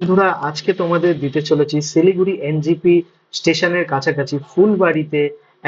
বন্ধুরা, আজকে তোমাদের দিতে চলেছি শিলিগুড়ি এনজিপি স্টেশনের কাছাকাছি ফুলবাড়িতে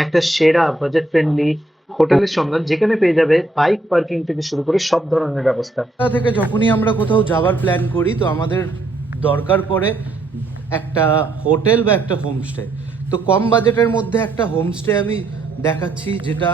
একটা সেরা বাজেট ফ্রেন্ডলি হোটেলের সন্ধান, যেখানে পেয়ে যাবে বাইক পার্কিং থেকে শুরু করে সব ধরনের ব্যবস্থা। কলকাতা থেকে যখনই আমরা কোথাও যাওয়ার প্ল্যান করি তো আমাদের দরকার পড়ে একটা হোটেল বা একটা হোমস্টে। তো কম বাজেটের মধ্যে একটা হোমস্টে আমি দেখাচ্ছি, যেটা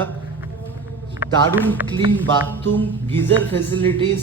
দারুণ clean bathroom, geyser facilities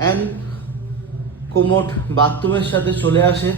and commode বাথরুমের সাথে চলে আসে।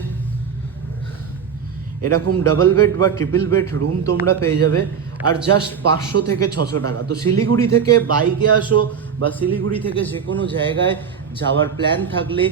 এরকম ডাবল বেড বা ট্রিপল বেড রুম তোমরা পেয়ে যাবে, আর জাস্ট 500 থেকে 600 টাকা। তো শিলিগুড়ি থেকে বাইকে আসো বা শিলিগুড়ি থেকে যে কোনো জায়গায় যাওয়ার প্ল্যান থাকলে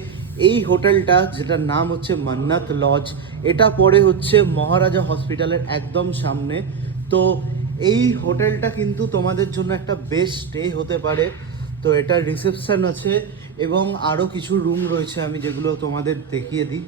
এই হোটেলটা, যেটার নাম হচ্ছে মান্নাত লজ, এটা পড়ে হচ্ছে মহারাজা হসপিটালের একদম সামনে। তো এই হোটেলটা কিন্তু তোমাদের জন্য একটা বেস্ট স্টে হতে পারে। তো এটার রিসেপশন আছে এবং আরও কিছু রুম রয়েছে, আমি যেগুলো তোমাদের দেখিয়ে দিই।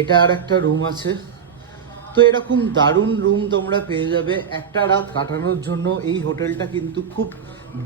এটা আর একটা রুম আছে। তো এরকম দারুণ রুম তোমরা পেয়ে যাবে একটা রাত কাটানোর জন্য। এই হোটেলটা কিন্তু খুব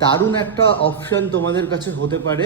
দারুণ একটা অপশন তোমাদের কাছে হতে পারে।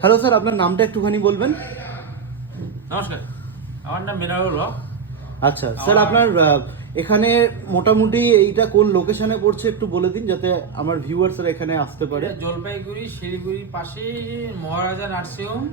হ্যালো স্যার, আপনার নামটা একটুখানি বলবেন? নমস্কার, আমার নাম মিনারুল হক। আচ্ছা স্যার, আপনার এখানে মোটামুটি এইটা কোন লোকেশনে পড়ছে একটু বলে দিন, যাতে আমার ভিউয়ার্সরা এখানে আসতে পারে। এটা জলপাইগুড়ি শিলিগুড়ির পাশে মহারাজা নার্সিংহোম,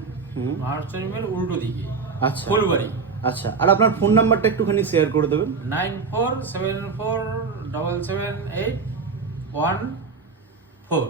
নার্সিংহোমের উল্টো দিকে, আচ্ছা ফুলবাড়ি। আচ্ছা, আর আপনার ফোন নাম্বারটা একটুখানি শেয়ার করে দেবেন। 9474778114।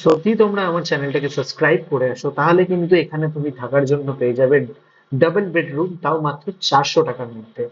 সত্যি তোমরা আমার চ্যানেলটাকে সাবস্ক্রাইব করে আসো, তাহলে কিন্তু এখানে তুমি থাকার জন্য পেয়ে যাবে ডাবল বেডরুম, তাও মাত্র 400 টাকার মধ্যে।